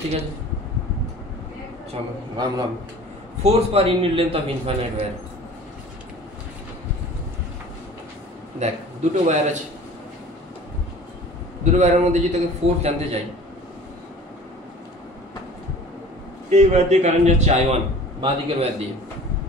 ঠিক আছে, চলো Ram Ram. Force per unit length of infinite wire. দেখ দুটো ওয়্যার আছে, দুটো ওয়্যারের মধ্যে যদি তোকে ফোর্স জানতে চাই, এই ওয়্যার দিয়ে কারেন্ট যাচ্ছে I1 বাঁ দিকের ওয়্যার দিয়ে,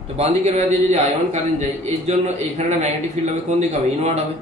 তো বাঁ দিকের ওয়্যার দিয়ে যদি I1 কারেন্ট যায়, এর জন্য এইখানে একটা ম্যাগনেটিক ফিল্ড হবে, কোন দিকে হবে? ইনওয়ার্ড হবে।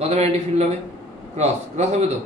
কত ম্যাগনেটিক ফিল্ড হবে? ক্রস ক্রস হবে, তো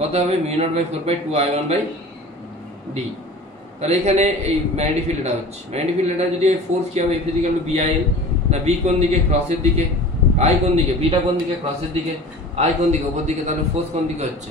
কত হবে? μ0/4/2I1/d। তাহলে এখানে এই ম্যাগনেটিক ফিল্ড এটা হচ্ছে, ম্যাগনেটিক ফিল্ড এটা যদি ফোর্স কি হবে? F = BIL। না বি কোন দিকে? ক্রসের দিকে। আই কোন দিকে? বিটা কোন দিকে? ক্রসের দিকে। আই কোন দিকে? উপর দিকে। তাহলে ফোর্স কোন দিকে হচ্ছে?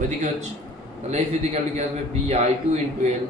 ওইদিকে হচ্ছে। তাহলে F = কি আসবে? BI2 × L।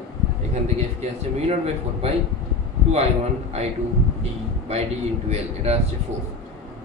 এখান থেকে F কি আসছে? μ0/4/2I1/I2d/d × L। এটা আসছে ফোর্স।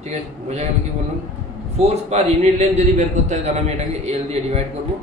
ঠিক আছে, বোঝা গেল কি বললাম? ফোর্স পার ইউনিট লেন্থ যদি বের করতে হয়, তাহলে আমি এটাকে L দিয়ে ডিভাইড করবো।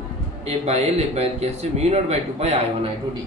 F/L কি আসছে? μ0/2πI1/I2d।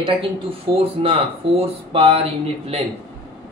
এটা কিন্তু ফোর্স না, force per unit length,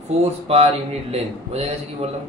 force per unit length. বোঝা গেছে কি বললাম?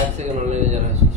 এক সেকেন্ড অনলাইনে যারা আছিস,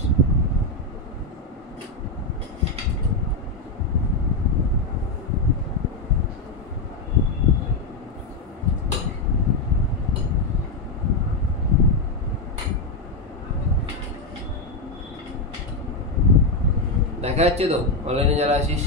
দেখা যাচ্ছে তো অনলাইনে যারা আছিস?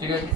ঠিক আছে,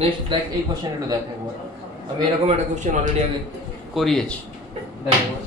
নেক্সট দেখ এই কোশ্চেনটা দেখ একবার। আমি এরকম একটা কোশ্চেন অলরেডি আগে করিয়েছি, দেখ একবার।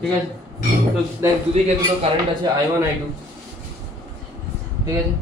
ঠিক আছে, তো দেখ দুদিকে দুটো কারেন্ট আছে I1 I2। ঠিক আছে,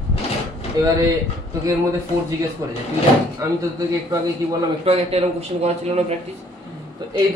এবারে তোকে এর মধ্যে ফোর্স জিজ্ঞেস করেছে। ঠিক আছে, আমি তো তোকে একটু আগে কি বললাম, একটু আগে একটা এরকম কোশ্চেন করা ছিল না প্র্যাকটিস। তো এই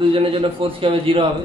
দুজনের জন্য ফোর্স কি হবে? 0 হবে।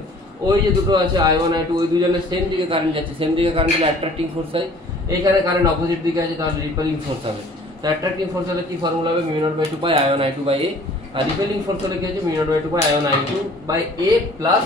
ওই যে দুটো আছে I1 I2, ওই দুজনের সেম দিকে কারেন্ট যাচ্ছে, সেম দিকে কারেন্ট হলে অ্যাট্রাক্টিং ফোর্স হয়। এইখানে কারেন্ট অপোজিট দিকে আছে, তাহলে রিপেলিং ফোর্স হবে। তো অ্যাট্রাক্টিং ফোর্স হলে কি ফর্মুলা হবে? μ0/2πI1/I2/a। আর রিপেলিং ফোর্স হলে কি হচ্ছে? μ0/2πI1/I2/a প্লাস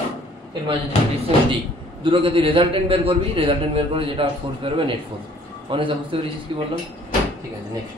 এর মাঝে যে ডিসটেন্স d। দুটোকে তুই রেজাল্টেন্ট বের করবি, রেজাল্টেন্ট বের করে যেটা ফোর্স বেরোবে নেট ফোর্স। অনেক বুঝতে পেরেছিস কি বললাম? ঠিক আছে, নেক্সট।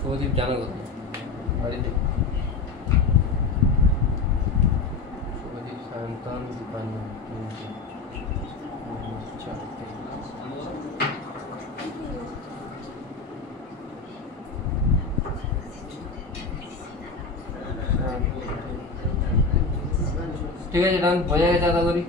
শুভদীপ জানা কথা বাড়িতে? শুভদীপ সায়ন্তন দীপাঞ্জন ঠিক আছে, ডান। বোঝা গেছে আশা করি।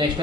নেক্সট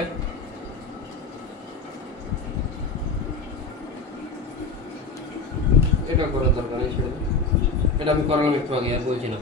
এটা করার দরকার নেই, ছেড়ে দে। এটা আমি করালাম একটু আগে, আর বলছি না।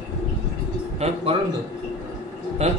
হ্যাঁ করালাম তো। হ্যাঁ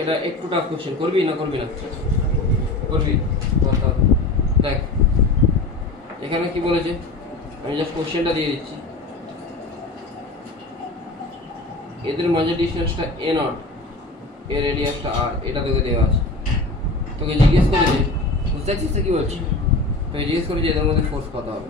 এটা একটু টাফ কোশ্চেন। করবি না করবি না? করবি। দেখ এখানে কি বলেছে, আমি জাস্ট কোশ্চেনটা দিয়ে দিচ্ছি। এদের মাঝে ডিস্টেন্সটা a0, এর রেডিয়াসটা r, এটা তোকে দেওয়া আছে। তোকে জিজ্ঞেস করেছে, বুঝতে পারছিস কি বলছি? তোকে জিজ্ঞেস করেছে এদের মধ্যে ফোর্স কত হবে।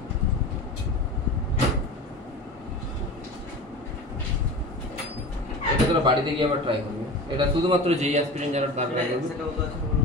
এটা তোরা বাড়িতে গিয়ে আবার ট্রাই করবে। এটা শুধুমাত্র যেই অ্যাসপিরেন্ট যারা তারা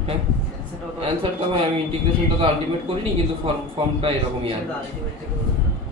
হ্যাঁ অ্যান্সারটা ভাই আমি ইন্টিগ্রেশনটা তো আলটিমেট করিনি, কিন্তু ফর্মটা এরকমই আছে।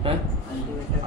হ্যাঁ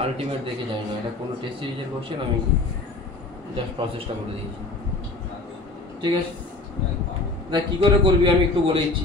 আলটিমেট দেখে যাই না, এটা কোনো টেস্ট সিরিজের কোশ্চেন, আমি জাস্ট প্রসেসটা করে দিয়েছি। ঠিক আছে, দেখ কী করে করবি আমি একটু বলে দিচ্ছি।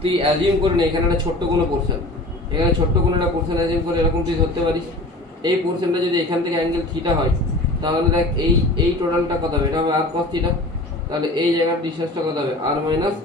তুই অ্যাজিউম করে নে এখানে একটা ছোট্ট কোনো পোর্শন, এখানে ছোট্ট কোনো একটা পোর্শন অ্যাজিউম করে এরকম তুই ধরতে পারিস। এই পোর্শনটা যদি এখান থেকে অ্যাঙ্গেল থিটা হয় তাহলে দেখ এই টোটালটা কত হবে, এটা হবে আর কস থিটা। তাহলে এই জায়গার ডিসটেন্সটা কত হবে, আর মাইনাস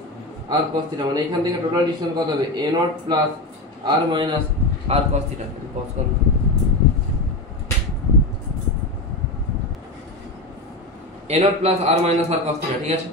আর কস থিটা, মানে এখান থেকে টোটাল ডিসটেন্স কত হবে, a naught plus r minus r cos theta. Cos করুন, a naught plus r minus r cos theta, ঠিক আছে।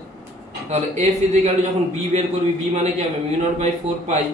তাহলে এফ ইজিক্যাল টু যখন বি বের করবি, বি মানে কি হবে, mu naught by 4 pi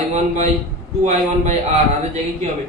i1 by 2i1 by r, r এর জায়গায় কি হবে,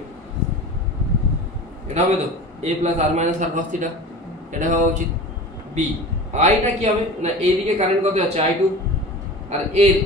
এটা হবে তো a plus r minus r cos theta, এটা হওয়া উচিত। বি আইটা কি হবে না, এইদিকে কারেন্ট কত আছে i2, আর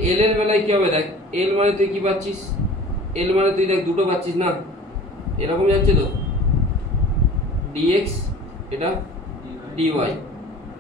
এল এর বেলায় কি হবে দেখ, এল মানে তুই কি পাচ্ছিস, এল মানে তুই দেখ দুটো পাচ্ছিস না, এরকম যাচ্ছে তো dx, এটা dy,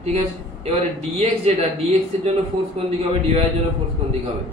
ঠিক আছে। এবারে dx যেটা, dx এর জন্য ফোর্স কোন দিকে হবে, dy এর জন্য ফোর্স কোন দিকে হবে,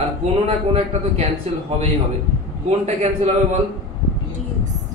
আর কোনো না কোনো একটা তো ক্যান্সেল হবেই হবে। কোনটা ক্যান্সেল হবে বল,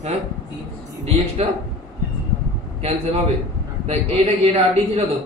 হ্যাঁ dx টা ক্যান্সেল হবে। দেখ এইটা কি, এটা আর d থিটা, তো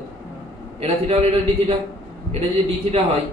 এটা থিটা হলে এটা d থিটা, এটা যদি d থিটা হয়,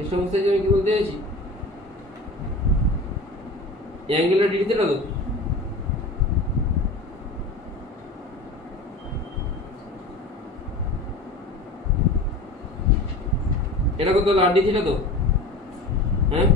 এই সমস্যায় আমি কি বলতে চাইছি, এই অ্যাঙ্গেলটা d থিটা, তো এটা কত হলো, আর d থিটা, তো হ্যাঁ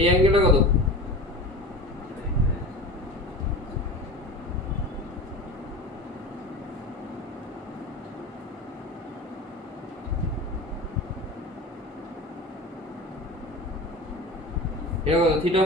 এই অ্যাঙ্গেলটা কত, এটা কত থিটা।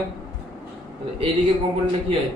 এইদিকে কম্পোনেন্টটা কি হয়,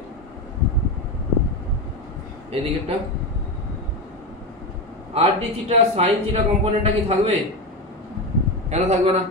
এইদিকেরটা আর ডি থিটা সাইন থিটা কম্পোনেন্টটা কি থাকবে, কেন থাকবে না,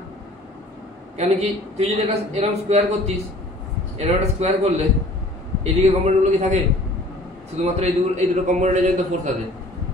কেন কি তুই যদি এটা এরকম স্কোয়ার করতিস, এরকম একটা স্কোয়ার করলে এইদিকে কম্পোনেন্টগুলো কি থাকে, শুধুমাত্র এই দুটো কম্পোনেন্টের জন্য ফোর্স আছে।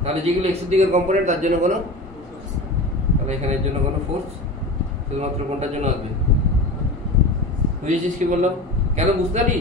তাহলে যেগুলো এক্সের দিকের কম্পোনেন্ট তার জন্য কোনো, তাহলে এখানের জন্য কোনো ফোর্স শুধুমাত্র কোনটার জন্য আসবে, বুঝেছিস কি বললাম, কেন বুঝতে পারি।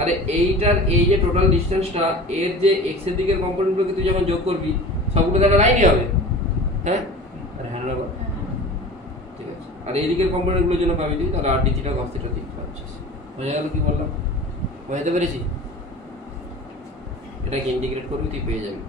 আরে এইটার এই যে টোটাল ডিসটেন্সটা, এর যে এক্স এর দিকের কম্পোনেন্টগুলোকে তুই যখন যোগ করবি সবগুলো তো একটা লাইনই হবে, হ্যাঁ ঠিক আছে। আর এই দিকের কম্পোনেন্টগুলোর জন্য পাবি তুই, তাহলে আর ডি থিটা কস থিটা দিতে পারছিস। বোঝা গেল কি বললাম, বোঝাতে পেরেছি। এটাকে ইন্টিগ্রেট করবি, তুই পেয়ে যাবি,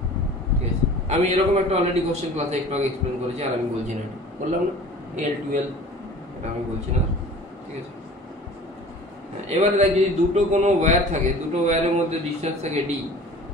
ঠিক আছে। আমি এরকম একটা অলরেডি কোশ্চেন ক্লাসে একটু আগে এক্সপ্লেন করেছি, আর আমি বলছি না, বললাম না L12, এটা আমি বলছি না, ঠিক আছে। এবারে দেখ, যদি দুটো কোনো ওয়্যার থাকে, দুটো ওয়্যারের মধ্যে ডিসটেন্স থাকে d,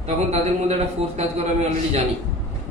তখন তাদের মধ্যে একটা ফোর্স কাজ করে আমি অলরেডি জানি,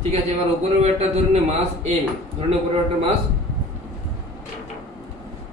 ঠিক আছে। এবার উপরের ওয়্যারটা ধরে নে মাস m, ধরে নে উপরের ওয়্যারটার মাস,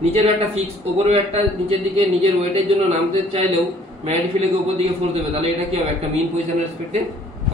নিচের ওয়্যারটা ফিক্স, উপরের ওয়্যারটা নিচের দিকে নিজের ওয়েটের জন্য নামতে চাইলেও ম্যাগনেটিক ফিল্ডকে উপর দিকে ফোর্স দেবে, তাহলে এটা কি হবে, একটা মিন পজিশনের রেসপেক্টে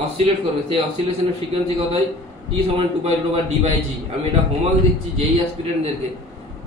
অসিলেট করবে। সেই অসিলেশনের ফ্রিকোয়েন্সি কত হয়, t সমান 2π/d/g। আমি এটা হোমওয়ার্ক দিচ্ছি যেই অ্যাসপিরেন্টদেরকে,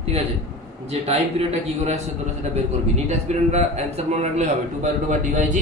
ঠিক আছে, যে টাইম পিরিয়ডটা কি করে আসছে তোরা সেটা বের করবি। নিট অ্যাসপিরেন্টরা অ্যান্সার মনে রাখলে হবে 2π/d/g,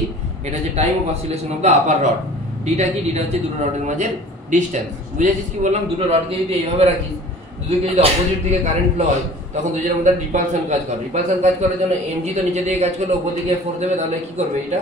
এটা যে time of oscillation of the upper rod. ডিটা কি, ডিটা হচ্ছে দুটো রডের মাঝের ডিসটেন্স। বুঝেছিস কি বললাম, দুটো রডকে যদি এইভাবে রাখিস, দুটোকে যদি অপোজিট দিকে কারেন্ট ফ্লো হয়, তখন দুজনের মধ্যে রিপালশন কাজ করে। রিপালশন কাজ করার জন্য এমজি তো নিচে দিকে কাজ করলে উপর দিকে ফোর্স দেবে, তাহলে কি করবে, এটা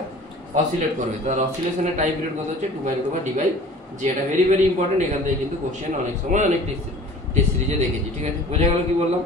অসিলেট করবে। তার অসিলেশনের টাইম পিরিয়ড কত হচ্ছে 2π/d/g। এটা ভেরি ভেরি ইম্পর্টেন্ট, এখান থেকে কিন্তু কোশ্চেন অনেক সময় অনেক টেস্ট সিরিজে দেখেছি, ঠিক আছে। বোঝা গেল কি বললাম।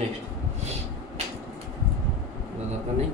নেক্সট দরকার নেই,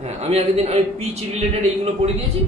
হ্যাঁ আমি আগের দিন আমি পিচ রিলেটেড এইগুলো পড়ে দিয়েছি,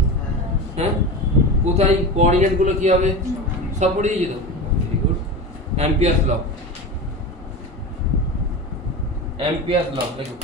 হ্যাঁ কোথায় কোঅর্ডিনেট গুলো কি হবে সব পড়ে দিয়েছি তো, ভেরি গুড। অ্যাম্পিয়ারস ল, অ্যাম্পিয়ারস ল দেখো,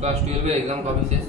ক্লাস 12 এর एग्जाम কবে শেষ,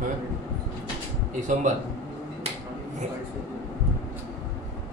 হ্যাঁ এই সোমবার।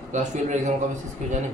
ক্লাস 12 এর एग्जाम কবে শেষ কেউ জানে,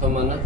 সোমবার না,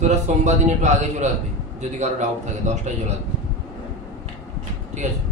তোরা সোমবার দিন একটু আগে চলে আসবি, যদি কারো ডাউট থাকে 10টায় চলে আসবি, ঠিক আছে,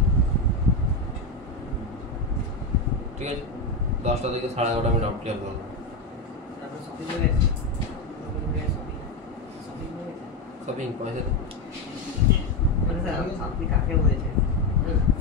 ঠিক আছে। 10টা থেকে 11:30 আমি ডাউট ক্লিয়ার করবো। শপিং পয়সা মানে স্যার আপনি কাকে বলেছেন?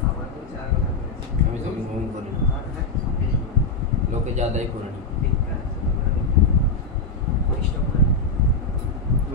আমার তো চার কথা বলেছেন। আমি শপিং ফপিং করি না, আর হ্যাঁ শপিং লোকে যা দেয় করে নি, ঠিক আছে পরিশ্রম করে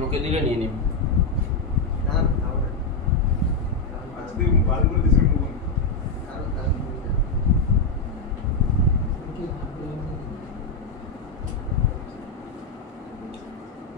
লোকে দিলে নিয়ে নিবি। না তাও না আজকে মোবাইল করে দিয়েছেন লোক কারণ কারণ বলি না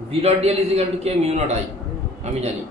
v dot dl is equal to k mu not I, আমি জানি।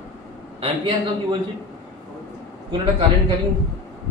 অ্যাম্পিয়ার তো কি বলছি, কোন একটা কারেন্ট ক্যারিং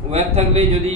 ওয়্যার থাকলে যদি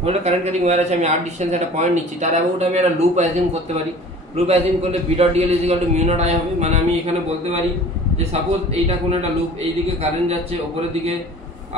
কোন একটা কারেন্ট ক্যারিং ওয়্যার আছে, আমি আর ডিস্টেন্সে একটা পয়েন্ট নিচ্ছি, তার অ্যাবাউট আমি একটা লুপ অ্যাজিউম করতে পারি। লুপ অ্যাজিউম করলে v dot dl is equal to mu not I হবে। মানে আমি এখানে বলতে পারি যে সাপোজ এইটা কোন একটা লুপ, এইদিকে কারেন্ট যাচ্ছে, উপরের দিকে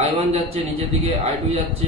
I1 যাচ্ছে, নিচের দিকে I2 যাচ্ছে,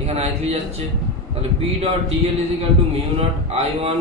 এখানে I3 যাচ্ছে, তাহলে v dot dl is equal to mu not I1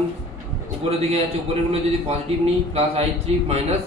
উপরের দিকে যাচ্ছে, উপরেরগুলো যদি পজিটিভ নিই প্লাস I3 মাইনাস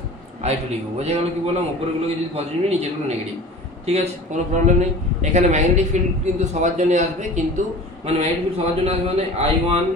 I2 লিখবো। বোঝা গেল কি বললাম, উপরেরগুলোকে যদি পজিটিভ নিই নিচেরগুলো নেগেটিভ। ঠিক আছে, কোনো প্রবলেম নেই। এখানে ম্যাগনেটিক ফিল্ড কিন্তু সবার জন্য আসবে, কিন্তু মানে ম্যাগনেটিক ফিল্ড সবার জন্য আসবে মানে I1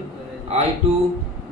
I2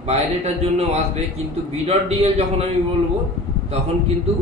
বাইরেটার জন্য আসবে, কিন্তু v dot dl যখন আমি বলবো তখন কিন্তু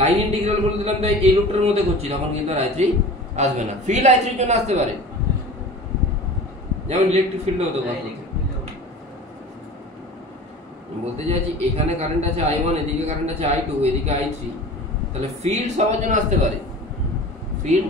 লাইন ইন্টিগ্রাল বলে দিলাম, তাই এই লুপটার মধ্যে করছি, তখন কিন্তু আর I3 আসবে না। ফিল্ড I3 এর জন্য আসতে পারে, যেমন ইলেকট্রিক ফিল্ড হতো কথা। বলতে চাইছি এখানে কারেন্ট আছে I1, এদিকে কারেন্ট আছে I2, এদিকে I3, তাহলে ফিল্ড সবার জন্য আসতে পারে ফিল্ড,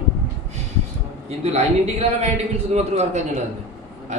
কিন্তু লাইন ইন্টিগ্রাল ম্যাগনেটিক ফিল্ড শুধুমাত্র কার জন্য আসবে,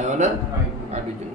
I1 আর I2 এর জন্য।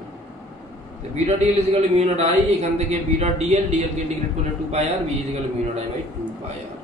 তো v dot dl is equal to mu not I, এখান থেকে v dot dl কে ইন্টিগ্রেট করলে 2 pi r, v is equal to mu not I by 2 pi r।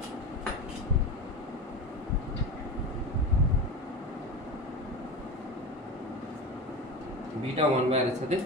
Beta 1 by r এর সাথে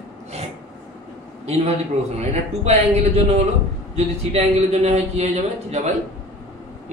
ইনভার্সলি প্রপোর্শনাল। এটা 2 পাই অ্যাঙ্গেলের জন্য হলো, যদি থিটা অ্যাঙ্গেলের জন্য হয় কি হয়ে যাবে, থিটা বাই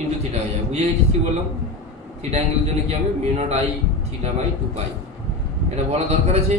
ইনটু থিটা হয়ে যাবে। বুঝে গেছিস কি বললাম? থিটা অ্যাঙ্গেলের জন্য কি হবে, mu naught I theta by 2 pi. এটা বলা দরকার আছে,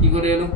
কি করে এলো?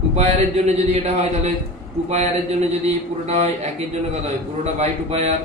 2 পাই আর এর জন্য যদি এটা হয়, তাহলে 2 পাই আর এর জন্য যদি পুরোটা হয়, একের জন্য কত হবে, পুরোটা বাই 2 পাই আর,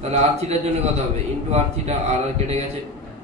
তাহলে আর থিটার জন্য কত হবে, ইনটু আর থিটা, আর আর কেটে গেছে,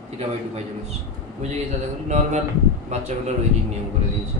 থিটা বাই 2 পাই চলে এসেছে। বুঝে গেছে? আশা করি নর্মাল বাচ্চাগুলোর ওই নিয়ম করে দিয়েছে।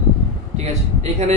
ঠিক আছে, এখানে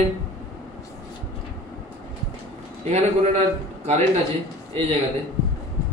কোনো একটা কারেন্ট আছে এই জায়গাতে,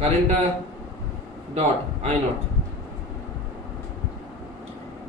কারেন্টটা dot I naught,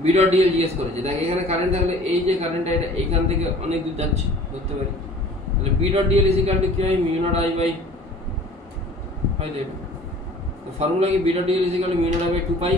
B dot dl জিজ্ঞেস করেছে। দেখ এখানে কারেন্ট থাকলে এই যে কারেন্টটা এটা এইখান থেকে অনেক দূর যাচ্ছে ধরতে পারি, তাহলে B dot dl is equal to কি হয়, মিউ নট আই বাই হয় দেব। তো ফর্মুলা কি, B dot dl is equal to mu naught I by 2 pi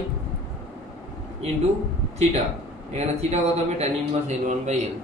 into theta. এখানে থিটা কত হবে, tan inverse L1 by L।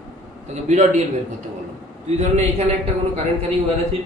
তাকে বি ডট ডিএল বের করতে বললো। তুই ধরনের এখানে একটা কোনো কারেন্ট ক্যারিং ওয়্যার আছে,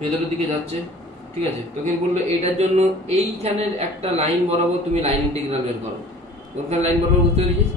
ভেতরের দিকে যাচ্ছে, ঠিক আছে, তোকে বললো এইটার জন্য এইখানের একটা লাইন বরাবর তুমি লাইন ইন্টিগ্রাল বের করো। কোনখানে লাইন বরাবর বুঝতে পেরেছিস,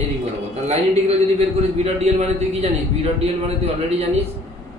এইদিক বরাবর। তাহলে লাইন ইন্টিগ্রাল যদি বের করিস, বি ডট ডিএল মানে তুই কি জানিস, বি ডট ডিএল মানে তুই অলরেডি জানিস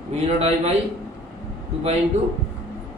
mu naught I by 2 pi into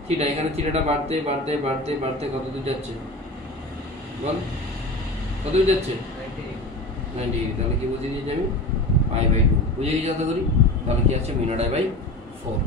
theta. এখানে থিটাটা বাড়তে বাড়তে বাড়তে বাড়তে কত দূর যাচ্ছে বল, কত দূর যাচ্ছে, 90 ডিগ্রি। তাহলে কি বুঝিয়ে দিয়েছি আমি, পাই বাই 2। বুঝে গেছি আশা করি? তাহলে কি আছে, মিউ নট আই বাই 4।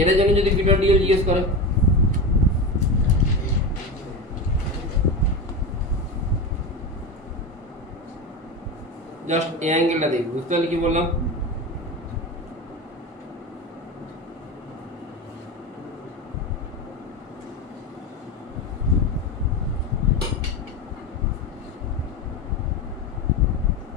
এটার জন্য যদি বি ডট ডিএল জিজ্ঞেস করে, জাস্ট এই অ্যাঙ্গেলটা দেখ, বুঝতে পারলি কি বললাম?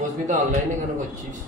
বসমিতা অনলাইনে কেন করছিস?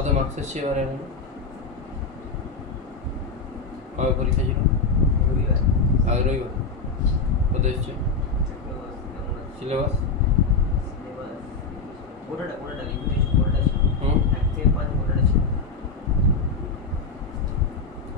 কত মার্কস এসছে এবারে? কবে পরীক্ষা ছিল? আগের রবিবার। কত এসছে সিলেবাস?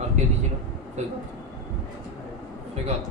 আর কে দিয়েছিল? সৈকত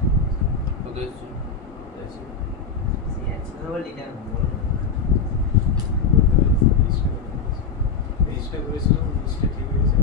কত এসছে?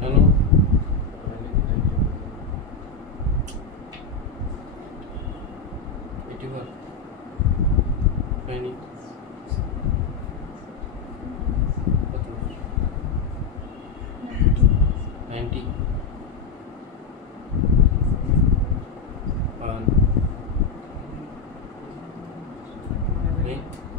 কেন? হয়নি। কত? 90।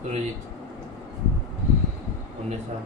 সুরজিৎ অন্বেষা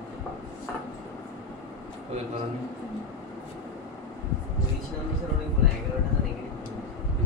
ওদের কারণে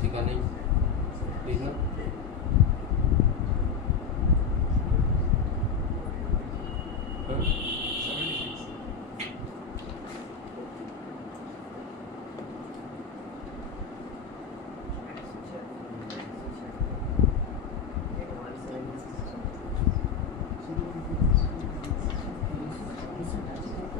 শিখা নেই ঠিক না?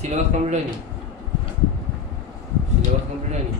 সিলেবাস কমপ্লিট হয়নি? সিলেবাস কমপ্লিট হয়নি?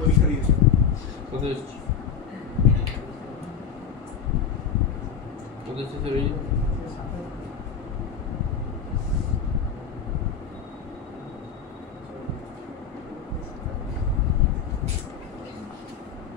পরীক্ষা দিয়েছে কত এসছে? কত এসছে Surajit?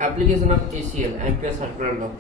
Application of ACL, Ampere Circular Law.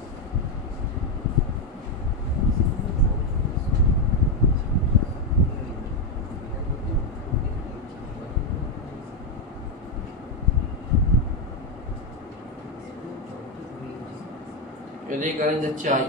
এদের কারেন্ট যাচ্ছে I,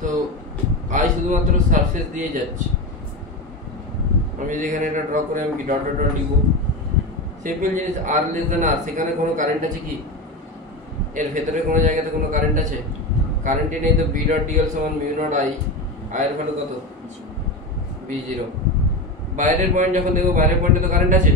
তো I শুধুমাত্র সারফেস দিয়ে যাচ্ছে। আমি যেখানে এটা ড্র করে আমি ডট ডট ডট লিখব, সিম্পল জিনিস আর লেস দেন আর, সেখানে কোনো কারেন্ট আছে কি? এর ভেতরে কোনো জায়গাতে কোনো কারেন্ট আছে? কারেন্টই নেই, তো বি ডট ডিএল সমান মিউ নট আই, আয়ের ভ্যালু কত? B0। বাইরের পয়েন্ট যখন দেখবো, বাইরের পয়েন্টে তো কারেন্ট আছে,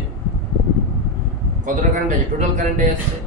কতটা কারেন্ট আছে? টোটাল কারেন্টে আসছে,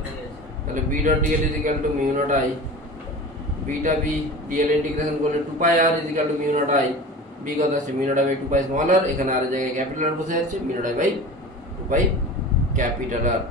তাহলে B dot dl is equal to mu naught I, beta B dl integration করলে 2 pi r is equal to mu naught I, B কত আছে? Mu naught I by 2 pi small r, এখানে r জায়গায় capital r বসে যাচ্ছে, mu naught I by 2 pi capital r.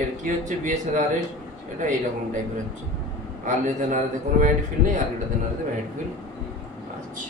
এর কি হচ্ছে? বি এর সাথে আর এর এটা এইরকম টাইপের হচ্ছে। আর লেস দেন আর এতে কোনো ম্যাগনেটিক ফিল্ড নেই, আর গ্রেটার দেন আর এতে ম্যাগনেটিক ফিল্ড আছে।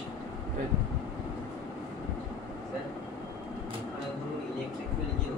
ইলেকট্রিক ফিল্ড 0,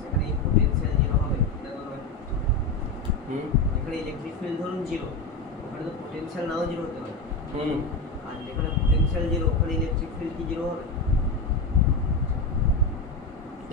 সেখানে পোটেনশিয়াল 0 হবে, এটা তো হবে। এখানে ইলেকট্রিক ফিল্ড ধরুন 0, ওখানে তো পোটেনশিয়াল নাও 0 হতে পারে। আর যেখানে পোটেনশিয়াল 0, ওখানে ইলেকট্রিক ফিল্ড কি 0 হবে?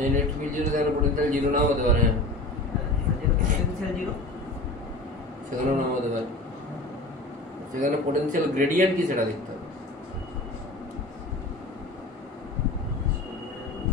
ইলেকট্রিক ফিল্ড 0, সেখানে পোটেনশিয়াল 0 নাও হতে পারে। হ্যাঁ, এখানে যেটা পোটেনশিয়াল 0, সেখানেও নাও হতে পারে। সেখানে পোটেনশিয়াল গ্রেডিয়েন্ট কি সেটা দেখতে হবে।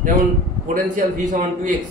যেমন পোটেনশিয়াল V সমান 2x,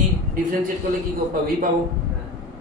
E ডিফারেন্সিয়েট করলে কি পাবো? V পাবো।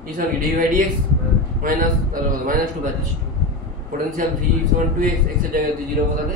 E সমান dv বাই dx মাইনাস, তাহলে মাইনাস 2 পাচ্ছি। পোটেনশিয়াল V সমান 2x, x এর জায়গায় তুই 0 বসালে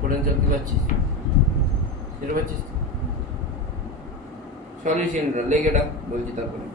পোটেনশিয়াল কি পাচ্ছিস? 0 পাচ্ছিস। সলিউশন লেগ এটা বলছি তারপরে।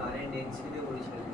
কারেন্ট ডেন্সিটি বলেছিলেন।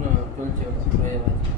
না চলছে ওটা হয়ে গেছে।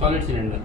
सॉलिड सिलेंडर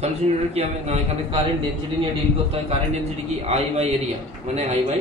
सॉलिड सिलेंडर কি হবে না এখানে কারেন্ট ডেনসিটি নিয়ে ডিল করতে হয় কারেন্ট ডেনসিটি কি I বাই এরিয়া মানে I by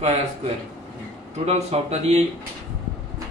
pi square total সবটা দিয়েই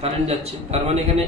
কারেন্ট যাচ্ছে তার মানে এখানে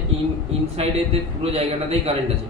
ইনসাইডেতে পুরো জায়গাটাতেই কারেন্ট আছে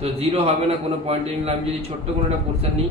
তো জিরো হবে না কোনো পয়েন্টে নিলাম আমি যদি ছোট্ট কোনো একটা পোরশন নিই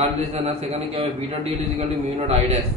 আর লেস দেন আর সেখানে কি হবে v dot dl = mu not I dash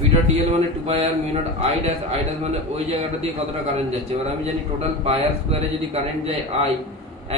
v dot dl মানে 2 pi r mu not I dash মানে ওই জায়গাটা দিয়ে কতটা কারেন্ট যাচ্ছে এবার আমি জানি টোটাল পাই r স্কয়ারে যদি কারেন্ট যায় I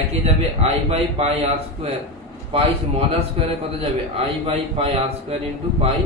একে যাবে I by pi r square pi small r স্কয়ারে কত যাবে I by pi r square into pi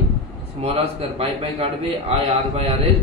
small r square pi pi কাটবে I r বাই r এর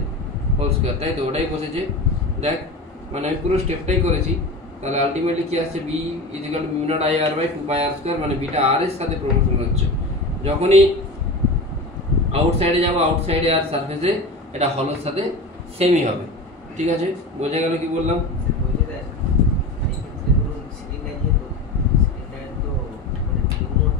হোল স্কয়ার তাই তো ওটাই বসেছে দেখ মানে আমি পুরো স্টেপটাই করেছি তাহলে আলটিমেটলি কি আসছে b = mu not I r by 2 pi r square মানে বিটা r এর সাথে প্রপোর্শনাল হচ্ছে যখনই আউটসাইডে যাব আউটসাইডে আর সারফেসে এটা হলোর সাথে সেমই হবে ঠিক আছে বোঝা গেল কি বললাম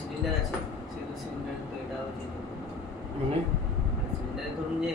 সিলিন্ডার আছে সেটা সিলিন্ডার তো এটা হচ্ছে মানে সিলিন্ডারে ধরুন যে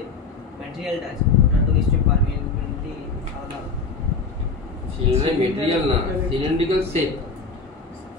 ম্যাটেরিয়ালটা আছে ওটা তো নিশ্চয়ই পারমানেন্টলি আলাদা সিলিন্ডার ম্যাটেরিয়াল না সিলিন্ড্রিক্যাল শেপ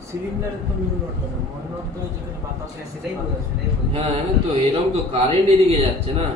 সিলিন্ডারে তো মিউ নট হবে মন নট তো যেখানে বাতাস আছে সেটাই বলছি হ্যাঁ তো এরকম তো কারেন্ট এদিকে যাচ্ছে না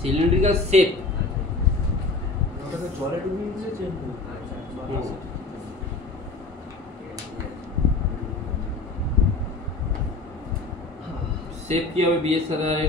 সিলিন্ড্রিক্যাল শেপ ওটাকে জলে ডুবিয়ে দিলে চেঞ্জ হবে আচ্ছা শেপ কি হবে বি এর সাথে আর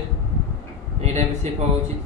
এই টাইপের শেপ হওয়া উচিত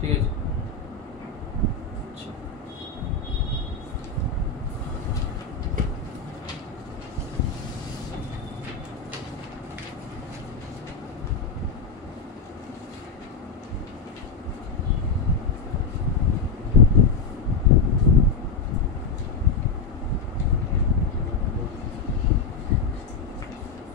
ঠিক আছে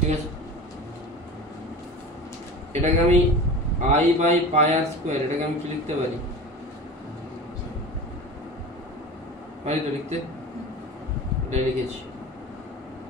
ঠিক আছে এটাকে আমি I by pi r square, এটাকে আমি কি লিখতে পারি? পারি তো লিখতে, এটাই লিখেছি।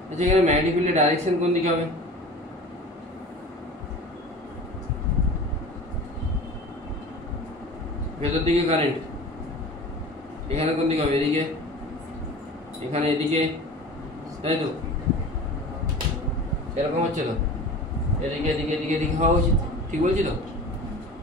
আচ্ছা এখানে ম্যাগনেটিক ফিল্ডের ডাইরেকশন কোন দিকে হবে? ভেতর দিকে কারেন্ট, এখানে কোন দিকে হবে? এদিকে, এখানে এদিকে, তাই তো? এরকম হচ্ছে তো, এদিকে এদিকে এদিকে এদিকে হওয়া উচিত, ঠিক বলছি তো?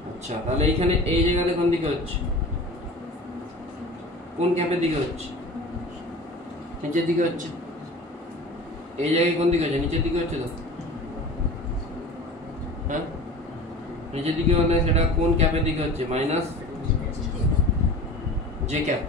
আচ্ছা তাহলে এইখানে এই জায়গাতে কোন দিকে হচ্ছে? কোন ক্যাপের দিকে হচ্ছে? নিচের দিকে হচ্ছে। এই জায়গায় কোন দিকে হচ্ছে? নিচের দিকে হচ্ছে তো, হ্যাঁ নিচের দিকে হলে সেটা কোন ক্যাপের দিকে হচ্ছে? মাইনাস জে ক্যাপ,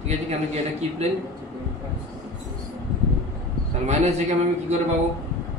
ঠিক আছে? কেন কি এটা কি প্লেন? তাহলে মাইনাস জে ক্যাপ আমি কি করে পাবো?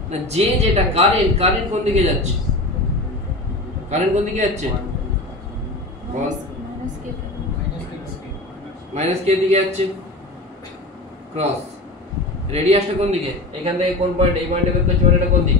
না জে যেটা কারেন্ট, কারেন্ট কোন দিকে যাচ্ছে? কারেন্ট কোন দিকে যাচ্ছে? মাইনাস কে দিকে যাচ্ছে, ক্রস। রেডিয়াসটা কোন দিকে? এখান থেকে কোন পয়েন্ট, এই পয়েন্টে বের করছি, মানে এটা কোন দিক?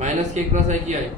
মাইনাস কে ক্রস আই কি হয়?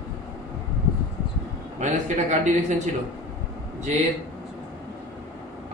মাইনাস কেটা কার ডিরেকশন ছিল? জে এর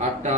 আরটা,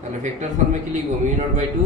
তাহলে ভেক্টর ফর্মে কি লিখবো? Mu naught by 2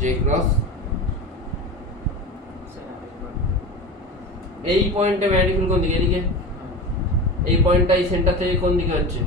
J cross. এই পয়েন্টে ম্যাগনেটিক ফিল্ড কোন দিকে? এদিকে। এই পয়েন্টটা এই সেন্টার থেকে কোন দিকে হচ্ছে?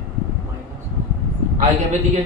আই ক্যাপের দিকে।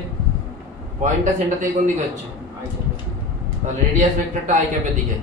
পয়েন্টটা সেন্টার থেকে কোন দিকে হচ্ছে? তাহলে রেডিয়াস ভেক্টরটা আই ক্যাপের দিকে।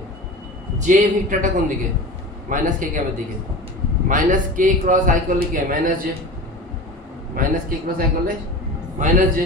জে ভেক্টরটা কোন দিকে? মাইনাস কে ক্যাপের দিকে। মাইনাস কে ক্রস আই করলে কি হয়? Minus J. Minus K cross I করলে মাইনাস জে।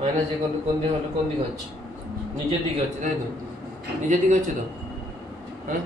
মাইনাস জে কোন দিকে হলে কোন দিকে হচ্ছে? নিচের দিকে হচ্ছে, তাই তো? নিচের দিকে হচ্ছে তো, হ্যাঁ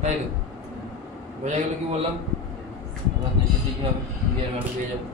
তাই তো? বোঝা গেল কি বললাম? আবার নিচের দিকে হবে, বিয়ের মান পেয়ে যাবো।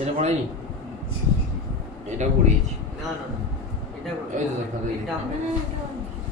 এটা পড়াইনি, এটাও পড়িয়েছি। না না না, এটা এই তো দেখা যায়, এটা হবে,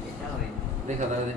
এটা হবে, দেখা দাও দে।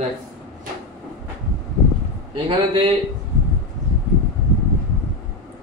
দেখ এখানেতে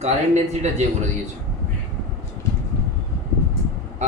কারেন্ট ডেন্সিটিটা জে বলে দিয়েছে,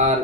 আর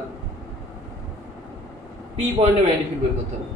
পি পয়েন্টে ম্যাগনেটিক ফিল্ড বের করতে হবে।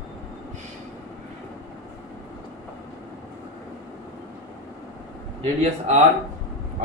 রেডিয়াস আর,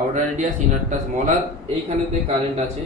আউটার রেডিয়াস, ইনারটা স্মল আর, এইখানেতে কারেন্ট আছে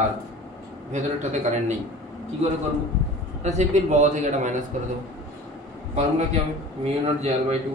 আর ভেতরেরটাতে কারেন্ট নেই। কি করে করবো? না সিম্পল বড় থেকে এটা মাইনাস করে দেবো। ফর্মুলা কি হবে? Mu naught J r by 2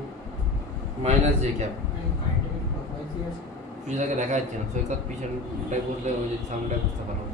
minus J cap. পিছনে দেখা যাচ্ছে না, সৈকত পিছনটাই বললে ওই যে সামনেটা বুঝতে পারবো।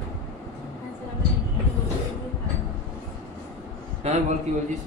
হ্যাঁ বল, কি বলছিস?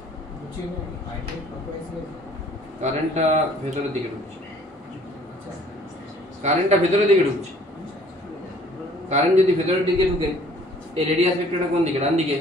কারেন্টটা ভেতরের দিকে ঢুকছে, কারেন্টটা ভেতরের দিকে ঢুকছে। কারেন্ট যদি ভেতরের দিকে ঢুকে, এই রেডিয়াস ভেক্টরটা কোন দিকে? ডান দিকে।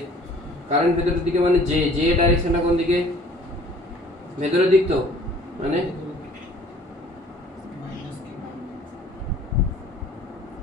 কারেন্ট ভেতরের দিকে মানে জে, জে ডাইরেকশনটা কোন দিকে? ভেতরের দিক তো, মানে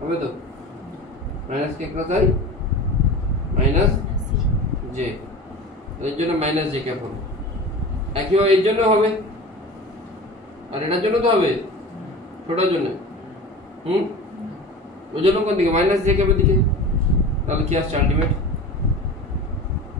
হবে তো minus K cross I minus J, এর জন্য মাইনাস জে ক্যাপ হবে। একইভাবে এর জন্য হবে, আর এটার জন্য তো হবে, ছোটার জন্য। ওই জন্য কোন দিকে? মাইনাস জে ক্যাপের দিকে। তাহলে কি আসছে? Ultimate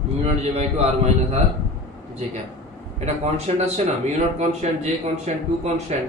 mu naught J by 2 r minus r J cap. এটা কনস্ট্যান্ট আসছে না? Mu naught constant, J constant, 2 constant,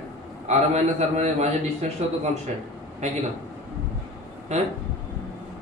r minus r মানে মাঝে ডিসটেন্সটাও তো কনস্ট্যান্ট, হ্যাঁ কি না? হ্যাঁ,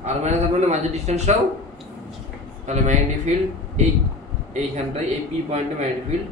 আর মাইনাস আর মানে মাঝে ডিসটেন্সটাও। তাহলে ম্যাগনেটিক ফিল্ড এইখানটায় এই পি পয়েন্টে ম্যাগনেটিক ফিল্ড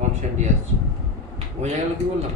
কনস্ট্যান্টই আসছে। বোঝা গেল কি বললাম?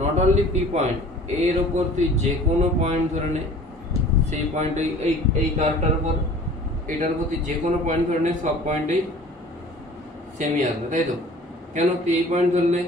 নট অনলি পি পয়েন্ট, এর উপর তুই যে কোনো পয়েন্ট ধরে নে, সেই পয়েন্ট এই কার্ভটার উপর, এটার উপর তুই যে কোনো পয়েন্ট ধরে নে, সব পয়েন্টেই সেমই আসবে, তাই তো? কেন তুই এই পয়েন্ট ধরলে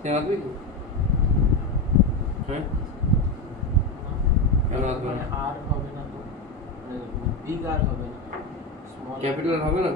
সেম আসবে তো? হ্যাঁ, কেন আসবে না? আর হবে না তো, বিগ আর হবে না, স্মল ক্যাপিটাল হবে না?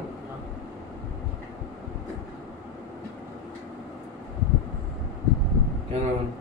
কেন হবে না?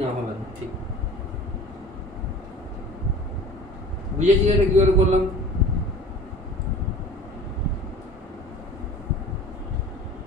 না হবে না, ঠিক বুঝেছি। এটা কি করে করলাম?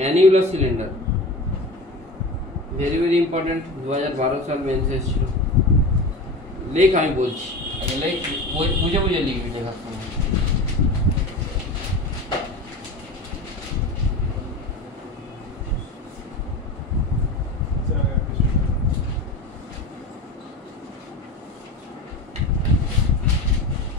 অ্যানিউলার সিলিন্ডার ভেরি ভেরি ইম্পর্টেন্ট, 2012 সাল মেন্স এসেছিল। লেখ, আমি বলছি, লেখ, বুঝে বুঝে লিখবি লেখার সময়।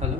হ্যালো,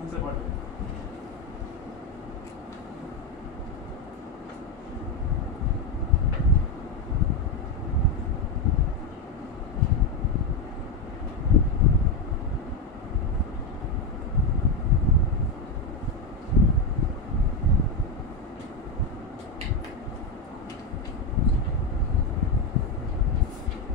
आंसर पार्ट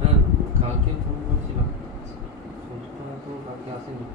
হ্যাঁ কালকে ফোন করেছিলাম, সোজটা তো কালকে আসেনি,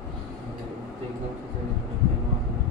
এক্সাম শেষ হয়ে গেছিল, কেন আসেনি?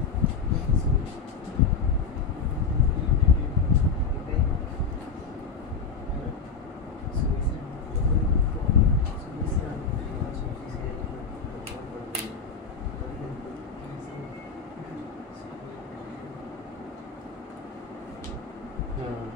হ্যাঁ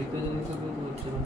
রিপেয়ার জিনিসটা তো হচ্ছে না।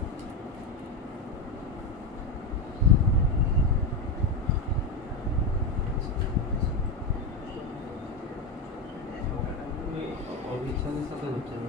অভিজ্ঞানের সাথে হচ্ছে না।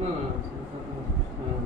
না না সেটা তো হ্যাঁ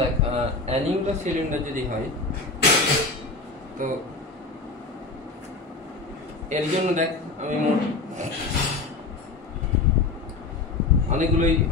দেখ, অ্যানিউলার সিলিন্ডার যদি হয় তো এর জন্য দেখ আমি মোট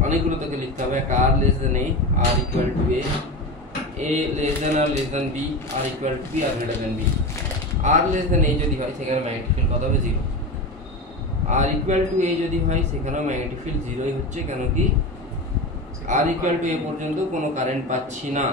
অনেকগুলো তোকে লিখতে হবে। একটা r less than a, r equal to a less than r less than b, r equal to b, r greater than b. R less than a যদি হয় সেখানে ম্যাগনেটিক ফিল্ড কত হবে? 0। আর ইকুয়াল টু এ যদি হয় সেখানেও ম্যাগনেটিক ফিল্ড 0ই হচ্ছে, কেন কি আর ইকুয়াল টু এ পর্যন্ত কোনো কারেন্ট পাচ্ছি না।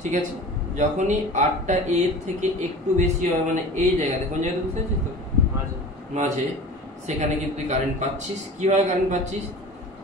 ঠিক আছে, যখনই আরটা এর থেকে একটু বেশি হবে, মানে এই জায়গাতে, কোন জায়গাতে বুঝতে পারছিস তো, মাঝে, সেখানে কিন্তু তুই কারেন্ট পাচ্ছিস। কিভাবে কারেন্ট পাচ্ছিস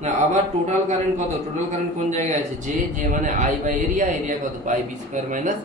না, আবার টোটাল কারেন্ট কত, টোটাল কারেন্ট কোন জায়গায় আছে, যে মানে আই বাই এরিয়া, এরিয়া কত, pi b square minus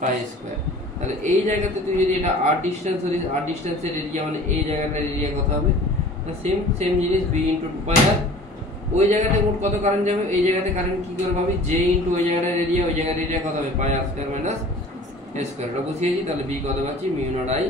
pi square. তাহলে এই জায়গাতে তুই যদি এটা আর ডিস্টেন্স ধরিস, আর ডিস্টেন্সের এরিয়া মানে এই জায়গাটার এরিয়া কত হবে, সেম জিনিস বি ইন্টু টু পাই আর। ওই জায়গাটায় মোট কত কারেন্ট যাবে, এই জায়গাতে কারেন্ট কি করে পাবি, জে ইন্টু ওই জায়গাটার এরিয়া, ওই জায়গার এরিয়া কত হবে, pi r square minus a square. এটা বসিয়েছি, তাহলে বি কত পাচ্ছি, mu naught I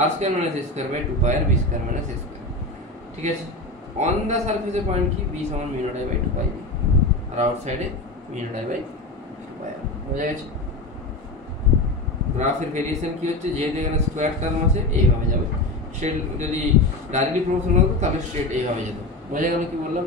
r square minus a square by two pi r b square minus a square. ঠিক আছে, অন দ্য সারফেসের পয়েন্ট কি, বি সমান mu naught I by two pi b, আর আউটসাইডে mu naught I by two pi r. বোঝা গেছে? গ্রাফের ভেরিয়েশন কি হচ্ছে, যেহেতু এখানে স্কোয়ার টার্ম আছে এইভাবে যাবে, সে যদি ডাইরেক্টলি প্রপোর্শনাল হতো তাহলে স্ট্রেট এইভাবে যেত। বোঝা গেল কি বললাম,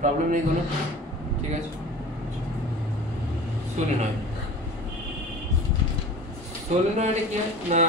প্রবলেম নেই কোনো? ঠিক আছে, সোলেনয়েডে কি হয় না,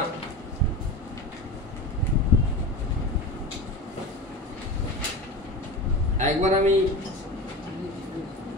একবার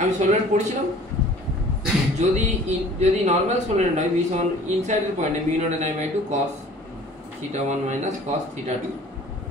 আমি সোলেনয়েড পড়েছিলাম, যদি নরমাল সোলেনয়েড হয়, বি সমান ইনসাইডের পয়েন্টে mu naught n I by two cos theta 1 minus cos theta 2।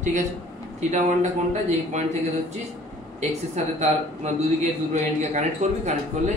ঠিক আছে, থিটা 1টা কোনটা, যে পয়েন্ট থেকে ধরছিস এক্স এর সাথে তার মানে দুদিকে দুটো এন্ডকে কানেক্ট করবি, কানেক্ট করলে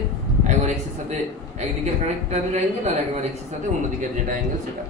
একবার এক্স এর সাথে একদিকের কানেক্টরের অ্যাঙ্গেল আর একবার এক্স এর সাথে অন্যদিকের যেটা অ্যাঙ্গেল সেটা।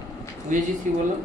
বুঝেছিস কি বললাম?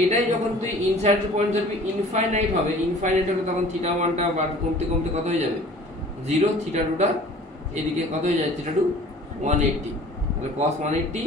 এইটাই যখন তুই ইনসাইডের পয়েন্ট ধরবি ইনফাইনাইট হবে, ইনফাইনাইট হবে তখন থিটা 1টা কমতে কমতে কত হয়ে যাবে, 0, থিটা 2টা এদিকে কত হয়ে যায়, থিটা 2 180, তাহলে cos 180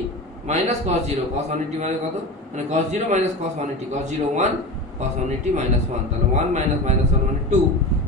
মাইনাস cos 0, cos 180 মানে কত, মানে cos 0 minus cos 180, cos 0 1, cos 180 minus 1, তাহলে 1 মাইনাস মাইনাস 1 মানে 2,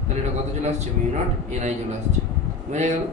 তাহলে এটা কত চলে আসছে, মিউ নট এনআই চলে আসছে। বুঝা গেল?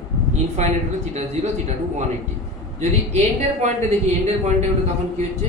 ইনফাইনাইট হলো থিটা 0, থিটা 2 180। যদি এন্ডের পয়েন্টে দেখি, এন্ডের পয়েন্টে হলে তখন কি হচ্ছে,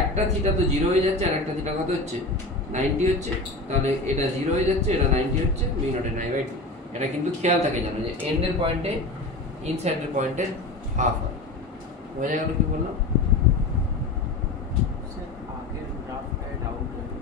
একটা থিটা তো 0 হয়ে যাচ্ছে আর একটা থিটা কত হচ্ছে, 90 হচ্ছে, তাহলে এটা 0 হয়ে যাচ্ছে, এটা 90 হচ্ছে, মিউ নট এনআই বাই 2। এটা কিন্তু খেয়াল থাকে জানো যে এন্ডের পয়েন্টে ইনসাইডের পয়েন্টের হাফ হয়। বোঝা গেল কি বললাম? আগের গ্রাফটায় ডাউট লাগে,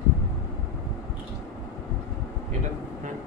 এটা হ্যাঁ,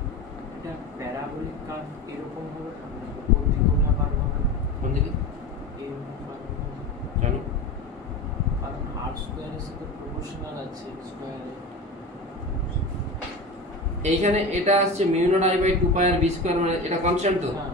এটা প্যারাবোলিক কার্ভ এরকম হবে, উপর দিকে ওঠা কার্ভ হবে না, কোন দিকে এরকম কার্ভ হবে, জানো? কারণ আর স্কোয়ারের সাথে প্রপোর্শনাল আছে স্কোয়ারে। এইখানে এটা আসছে mu naught I by 2 pi r B square, মানে এটা কনস্ট্যান্ট তো, হ্যাঁ,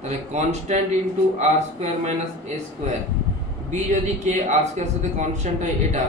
তাহলে constant into r square minus a square. B যদি কে আর স্কয়ার সাথে কনস্ট্যান্ট হয় এটা,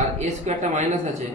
আর এ স্কয়ারটা মাইনাস আছে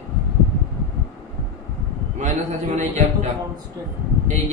মানে এই গ্যাপটা, কনস্ট্যান্ট এই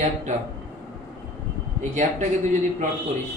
গ্যাপটাকে তুই যদি প্লট করিস,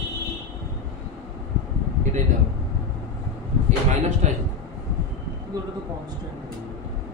এটাই দাও, এই মাইনাসটা আছে, কিন্তু ওটা তো কনস্ট্যান্ট।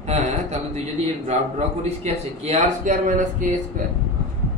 হ্যাঁ, তাহলে তুই যদি এর গ্রাফ ড্র করিস কি আছে, কে আর স্কয়ার মাইনাস কে স্কয়ার,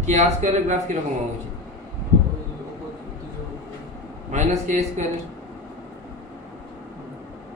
কে আর স্কয়ারের গ্রাফ কিরকম হওয়া উচিত, মাইনাস কে স্কয়ার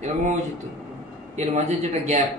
এরকম হওয়া উচিত। তো এর মাঝে যেটা গ্যাপ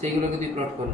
সেইগুলোকে তুই প্লট কর।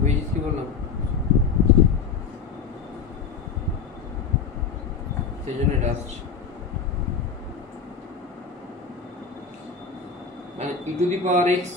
বুঝেছিস কি বললাম? সেই জন্য এটা আসছে, মানে e to the power x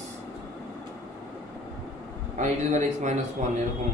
আর e to the power x minus 1 এরকম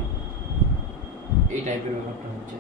এই টাইপের ব্যাপারটা হচ্ছে।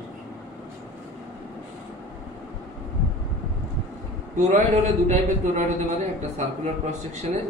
টোরয়েড হলে দু টাইপের টোরয়েড হতে পারে, একটা সার্কুলার ক্রস সেকশনের,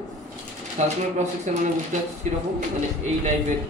সার্কুলার ক্রস সেকশন মানে বুঝতে পারছিস কিরকম, মানে এই টাইপের,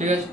ঠিক আছে?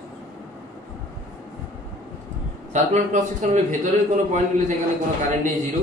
সার্কুলার ক্রস সেকশন হলে ভেতরের কোনো পয়েন্ট নিলে সেখানে কোনো কারেন্ট নেই, 0।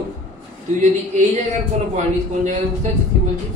তুই যদি এই জায়গার কোনো পয়েন্ট নিস, কোন জায়গায় বুঝতে পারছিস কি বলছি,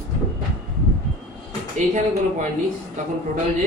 এইখানে কোনো পয়েন্ট নিস, তখন টোটাল যে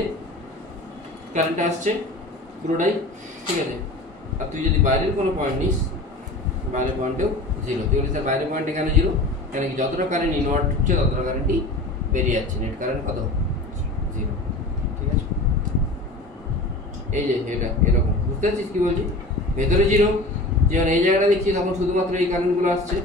কারেন্ট আসছে পুরোটাই, ঠিক আছে? আর তুই যদি বাইরের কোনো পয়েন্ট নিস, বাইরের পয়েন্টেও 0। তুই বলিস বাইরের পয়েন্ট এখানে 0, কেন কি যতটা কারেন্ট ইনওয়ার্ড হচ্ছে ততটা কারেন্টই বেরিয়ে যাচ্ছে, নেট কারেন্ট কত, 0। ঠিক আছে? এই যে এটা এরকম, বুঝতে পারছিস কি বলছি? ভেতরে 0, যখন এই জায়গাটা দেখছি তখন শুধুমাত্র এই কারেন্টগুলো আসছে,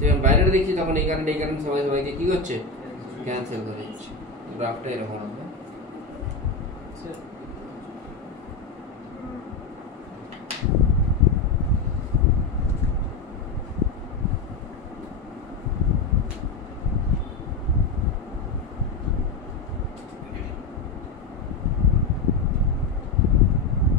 যখন বাইরেটা দেখছি তখন এই কারেন্ট সবাইকে কি করছে, ক্যান্সেল করে দিচ্ছে। গ্রাফটা এরকম হবে।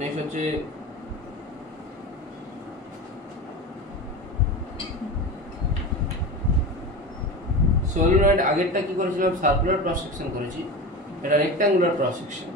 নেক্সট হচ্ছে সলিনয়েড। আগেরটা কি করেছিলাম, সার্কুলার ক্রস সেকশন করেছি, এটা রেক্ট্যাঙ্গুলার ক্রস সেকশন।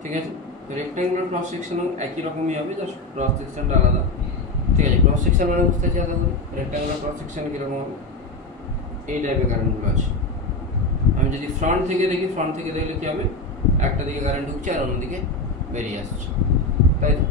ঠিক আছে, তো রেক্ট্যাঙ্গুলার ক্রস সেকশনও একই রকমই হবে, জাস্ট ক্রস সেকশনটা আলাদা। ঠিক আছে, ক্রস সেকশন মানে বুঝতে চাই আলাদা করে। রেক্ট্যাঙ্গুলার ক্রস সেকশন কীরকম হবে, এই টাইপের কারেন্টগুলো আছে। আমি যদি ফ্রন্ট থেকে দেখি, ফ্রন্ট থেকে দেখলে কী হবে, একটা দিকে কারেন্ট ঢুকছে আর অন্যদিকে বেরিয়ে আসছে, তাই তো?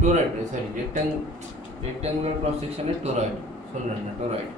টোরয়েড, সরি রেক্ট্যাঙ্গুলার ক্রস সেকশনের টোরয়েড, সলিনয়েড না টোরয়েড।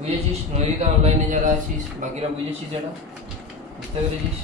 বুঝেছিস? নদীতে অনলাইনে যারা আছিস বাকিরা বুঝেছিস, এটা বুঝতে পেরেছিস?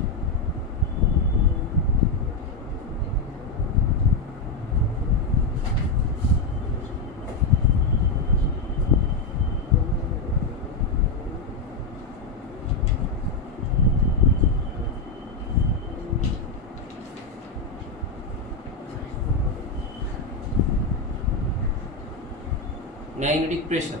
ম্যাগনেটিক প্রেসার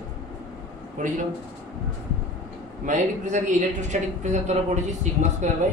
পড়েছিলাম। ম্যাগনেটিক প্রেসার কি ইলেকট্রোস্ট্যাটিক প্রেসার তোরা পড়েছিস সিগমা স্কয়ার বাই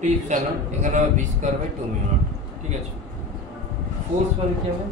2 ইপসিলন, এখানে হবে v square by 2 mu naught. ঠিক আছে, ফোর্স মানে কি হবে?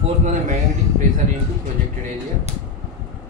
ফোর্স মানে magnetic pressure into projected area.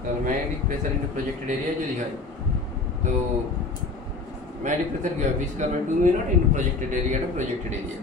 তাহলে magnetic pressure into projected area যদি হয় তো ম্যাগনেটিক প্রেসার কি হবে? v square by 2 mu naught into projected এরিয়াটা প্রজেক্টেড এরিয়া।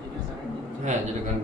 ঠিক আছে, হ্যাঁ যেটা কারণ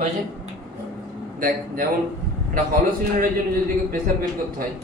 হয়েছে। দেখ যেমন একটা হলো সিলিন্ডারের জন্য যদি প্রেসার বের করতে হয়,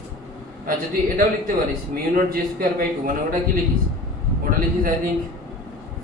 আর যদি এটাও লিখতে পারিস mu naught J square by 2, মানে ওটা কি লিখিস? ওটা লিখিস I think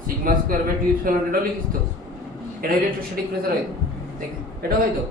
sigma square by 2 epsilon, এটাও লিখিস তো। এটা ইলেকট্রোস্ট্যাটিক প্রেসার হয়, দেখ এটা হয় তো।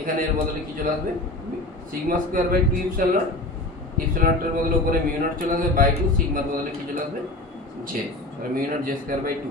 এখানে এর বদলে কি চলে আসবে? সিগমা স্কয়ার বাই 2 ইপসিলন, ইপসিলনটার বদলে উপরে মিউ নট চলে আসবে বাই 2, সিগমার বদলে কি চলে আসবে? জে, তাহলে mu naught J square by 2।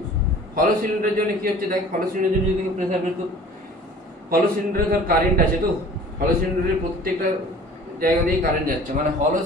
হলো সিলিন্ডারের জন্য কি হচ্ছে? দেখ হলো সিলিন্ডারের জন্য যদি প্রেসার বের কর, হলো সিলিন্ডারে ধর কারেন্ট আছে তো, হলো সিলিন্ডারের প্রত্যেকটা জায়গা দিয়ে কারেন্ট যাচ্ছে, মানে হলো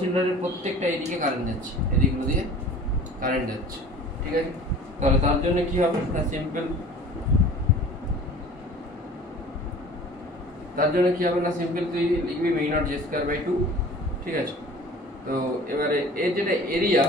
সিলিন্ডারের প্রত্যেকটা এদিকে কারেন্ট যাচ্ছে, এদিকগুলো দিয়ে কারেন্ট যাচ্ছে। ঠিক আছে, তাহলে তার জন্য কি হবে না সিম্পল, তুই লিখবি mu naught J square by 2। ঠিক আছে, তো এবারে এর যেটা এরিয়া,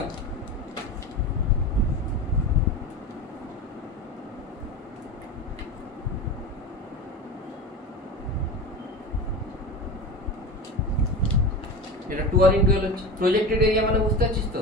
এটা 2r * l হচ্ছে প্রজেক্টেড এরিয়া, মানে বুঝতে পারছিস তো?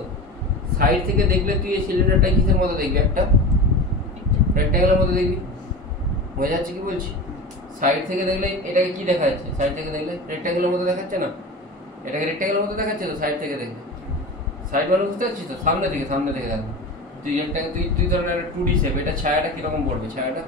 সাইড থেকে দেখলে তুই এই সিলিন্ডারটা কিসের মতো দেখবি? একটা রেক্ট্যাঙ্গেলের মতো দেখবি। বোঝা যাচ্ছে কি বলছি? সাইড থেকে দেখলে এটাকে কি দেখা যাচ্ছে? সাইড থেকে দেখলে রেক্ট্যাঙ্গেলের মতো দেখাচ্ছে না? এটাকে রেক্ট্যাঙ্গেলের মতো দেখাচ্ছে তো সাইড থেকে দেখলে। সাইড মানে বুঝতে পারছিস তো? সামনে থেকে দেখো তুই তুই ধর একটা 2D শেপ, এটা ছায়াটা কিরকম পড়বে? ছায়াটা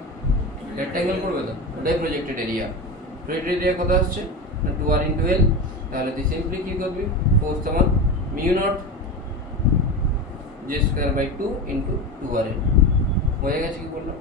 রেক্ট্যাঙ্গেল পড়বে তো, ওটাই প্রজেক্টেড এরিয়া। প্রজেক্টেড এরিয়া কত আসছে না 2r * l। তাহলে তুই সিম্পলি কি করবি? ফোর্স সমান mu naught J square by 2 into 2r l। হয়ে গেছে কি বললাম?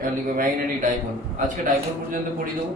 এবার লিখবো ম্যাগনেটিক ডাইপোল। আজকে ডাইপোল পর্যন্ত পড়িয়ে দেবো,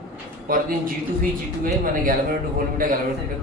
পরের দিন G2V G2A মানে galvanometer voltmeter galvanometer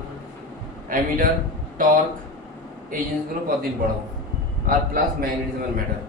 ammeter torque এই জিনিসগুলো পরদিন পড়াবো, আর plus magnetism and matter.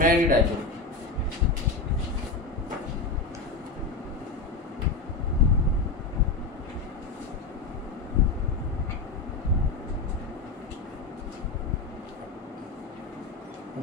Magnetic dipole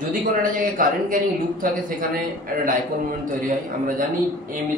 যদি কোনো একটা জায়গায় কারেন্ট ক্যারিং লুপ থাকে সেখানে একটা ডাইপোল মোমেন্ট তৈরি হয়। আমরা জানি m =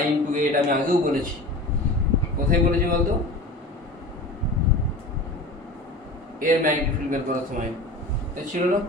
I * a, এটা আমি আগেও বলেছি। কোথায় বলেছি বলতো? এর ম্যাগনেটিক ফিল্ড বের করার সময় ছিল না?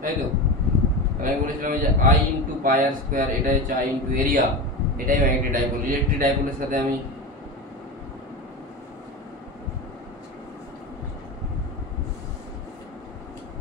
তাই তো? আমি বলেছিলাম যে I * πr², এটা হচ্ছে I * এরিয়া, এটাই ম্যাগনেটিক ডাইপোল। ইলেকট্রিক ডাইপোলের সাথে আমি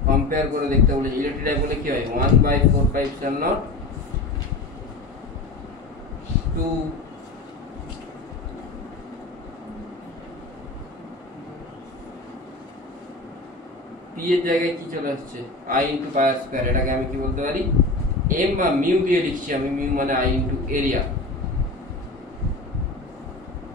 কম্পেয়ার করে দেখতে বলেছি। ইলেকট্রিক ডাইপোলে কি হয়? 1/4πε0 2 পি এর জায়গায় কি চলে আসছে I into pi r square, এটাকে আমি কি বলতে পারি এম বা মিউ দিয়ে লিখছি আমি, মিউ মানে আই ইন্টু এরিয়া।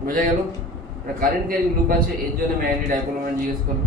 বোঝা গেল? কারেন্ট ক্যারিং লুপ আছে, এর জন্য ম্যাগনেটিক ডাইপোল মোমেন্ট জিজ্ঞেস করলো।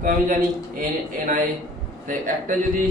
তো আমি জানি এন আই, তাই একটা যদি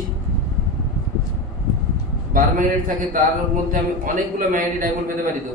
বার ম্যাগনেট থাকে তার মধ্যে আমি অনেকগুলো ম্যাগনেটিক ডাইপোল পেতে পারি। তো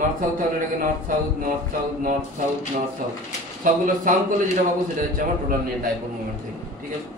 নর্থ সাউথ তাহলে এটাকে north south north south north south north south সবগুলো সাম করলে যেটা পাবো সেটা হচ্ছে আমার টোটাল নেট ডাইপোল মোমেন্ট থেকে। ঠিক আছে,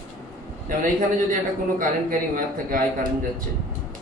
যেমন এইখানে যদি একটা কোনো কারেন্ট ক্যারিং ওয়্যার থাকে, আই কারেন্ট যাচ্ছে,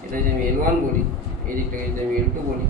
এটা যদি আমি L1 বলি, এই দিকটাকে যদি আমি L2 বলি,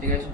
ঠিক আছে,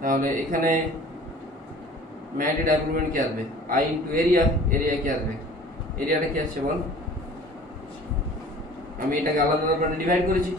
তাহলে এখানে ম্যাগনেটিক ডাইপোল মোমেন্ট কি আসবে আই ইন্টু এরিয়া, এরিয়া কি আসবে, এরিয়াটা কি আসছে বল, আমি এটাকে আলাদা আলাদা ডিভাইড করেছি,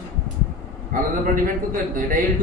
আলাদা আলাদা ডিভাইড করতে পারি তো, এটা L2,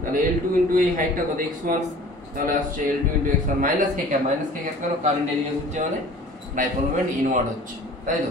তাহলে L2 ইন্টু এই হাইটটা কত x1, তাহলে আসছে L2 into x1 minus k cap, minus k cap কেন, কারেন্ট এরিয়া হচ্ছে মানে ডাইপোল মোমেন্ট ইনওয়ার্ড হচ্ছে, তাই তো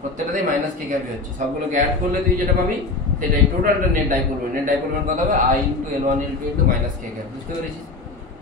প্রত্যেকটাতেই মাইনাস k ক্যাপই হচ্ছে, সবগুলোকে অ্যাড করলে তুই যেটা পাবি সেটাই টোটালটা net dipole moment. Net dipole moment কত হবে I into L1 L2 into minus k cap, বুঝতে পেরেছিস?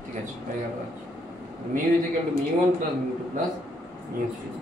ঠিক আছে, হয়ে গেল। Mu is equal to mu 1 plus mu 2 plus mu 3।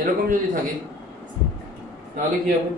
এরকম যদি থাকে তাহলে কি হবে,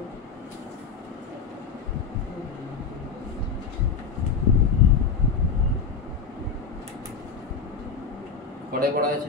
কটায় পড়া আছে,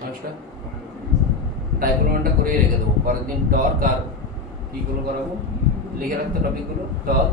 পাঁচটা, ডাইপোল মোমেন্টটা করেই রেখে দেবো, পরের দিন টর্ক আর কিগুলো করাবো, লিখে রাখতে টপিকগুলো, torque,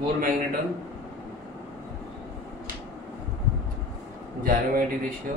Bohr magneton, gyromagnetic ratio,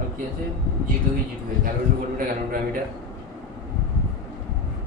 আর কি আছে G2 গ্যালোমিটার ভোল্টমিটার গ্যালোমিটার অ্যামিটার,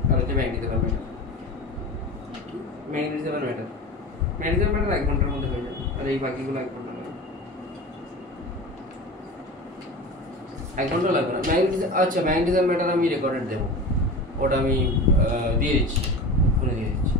আর হচ্ছে ম্যাগনেটিক্যাল মিটার। ম্যাগনেটিক্যাল মিটার 1 ঘন্টার মধ্যে হয়ে যাবে, আর এই বাকিগুলো 1 ঘন্টা লাগবে, 1 ঘন্টা লাগবে না। আচ্ছা ম্যাগনেটিক্যাল মিটার আমি রেকর্ডেড দেবো, ওটা আমি দিয়ে দিচ্ছি, ফোনে দিয়ে দিচ্ছি,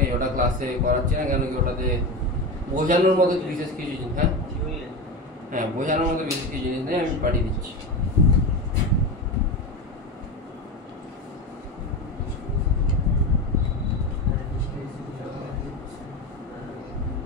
এই ওটা ক্লাসে করাচ্ছি না কেন কি ওটাতে বোঝানোর মতো বিশেষ কিছু জিনিস, হ্যাঁ বোঝানোর মতো বিশেষ কিছু জিনিস নেই, আমি পাঠিয়ে দিচ্ছি।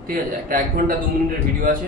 ঠিক আছে, একটা 1 ঘন্টা 2 মিনিটের ভিডিও আছে,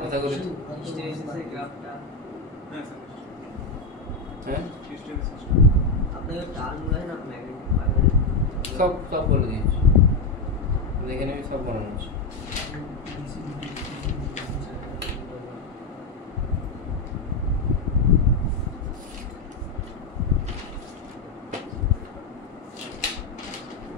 কথা বলে হ্যাঁ সব বলে দিয়েছি, দেখে নেবি, সব বানানো আছে।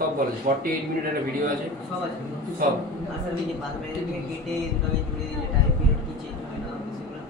সব বলেছে, 48 মিনিটের একটা ভিডিও আছে, সব আছে, সব আসলে যে বাদ ম্যাগনেটকে কেটে দুটোকে জুড়ে দিলে টাইপের কি চেঞ্জ হয় না সেগুলো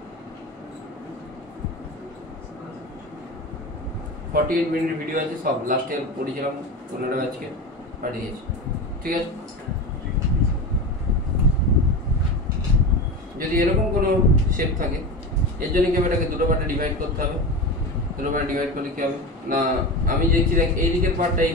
48 মিনিটের ভিডিও আছে, সব লাস্টে পড়েছিলাম 15টা ব্যাচকে পাঠিয়ে দিয়েছি। ঠিক আছে, যদি এরকম কোনো শেপ থাকে, এর জন্য কি এটাকে দুটো পার্টে ডিভাইড করতে হবে, দুটো পার্টে ডিভাইড করলে কি হবে না, আমি দেখছি দেখ এই দিকের পার্টটা এই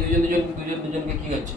দুজনকে কি হচ্ছে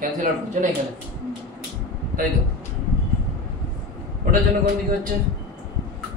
ক্যান্সেল আউট হচ্ছে না এখানে, তাই তো ওটার জন্য কোন দিকে হচ্ছে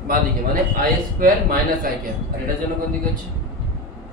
বাঁ দিকে, মানে I square minus I cap, আর এটার জন্য কোন দিকে হচ্ছে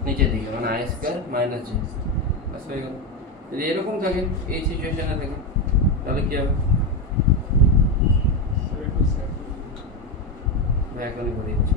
নিচের দিকে, মানে আই স্কোয়ার মাইনাস জি। বাস হয়ে গেল। যদি এরকম থাকে, এই সিচুয়েশনে থাকে, তাহলে কি হবে, এখনই করে দিচ্ছি,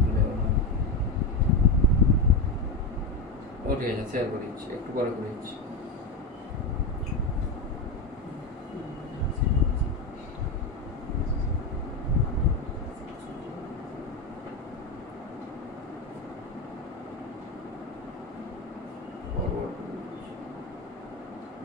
ও ঠিক আছে শেয়ার করে দিচ্ছি, একটু পরে করে দিচ্ছি।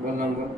বললাম বল,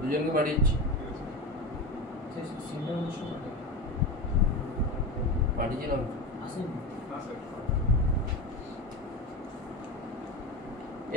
দুজনকে পাঠিয়েছি। সিলিন্ডার অনুষ্ঠান পাঠিয়েছিলাম আসেনি। না স্যার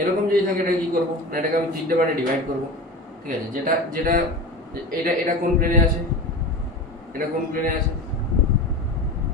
এরকম যদি থাকে এটা কি করবো না এটাকে আমি 3টে পার্টে ডিভাইড করবো ঠিক আছে যেটা যেটা এটা এটা কোন প্লেনে আছে এটা কোন প্লেনে আছে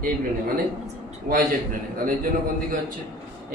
এই প্লেনে মানে YZ প্লেনে তাহলে এর জন্য কোন দিকে হচ্ছে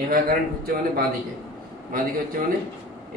এই ভাবে কারেন্ট হচ্ছে মানে বাঁ দিকে হচ্ছে মানে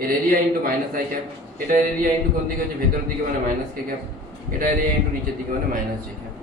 এর area into minus I cap এটা এরিয়া ইনটু কোন দিকে হচ্ছে ভেতরের দিকে মানে মাইনাস কে ক্যাপ এটা এরিয়া ইনটু নিচের দিকে মানে মাইনাস জে ক্যাপ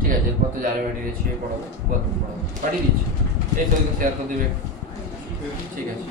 ঠিক আছে এরপর তো যারা ব্যাটারি আছে পড়াবো পাঠিয়ে দিচ্ছি এই তো শেয়ার করে দেবে ঠিক আছে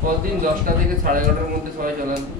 প্রতিদিন 10টা থেকে 11:30টার মধ্যে সবাই চলে আসবে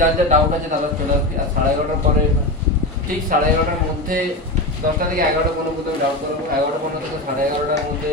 যার যা ডাউট আছে তারা চলে আসবে আর 11:30টার পরে ঠিক 11:30টার মধ্যে 10টা থেকে 11:15 পর্যন্ত ডাউট করবো 11:15 থেকে 11:30টার মধ্যে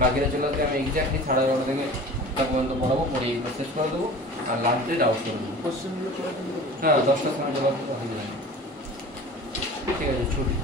বাকিরা চলে আসবে আমি এক্স্যাক্টলি 11:30 থেকে তার পর্যন্ত পড়াবো পড়ে শেষ করে দেবো আর লাস্টে ডাউট করে দেবো কোশ্চেনগুলো করে দিলে হ্যাঁ 10টার সময় জবাব দিতে হবে ঠিক আছে ছুটি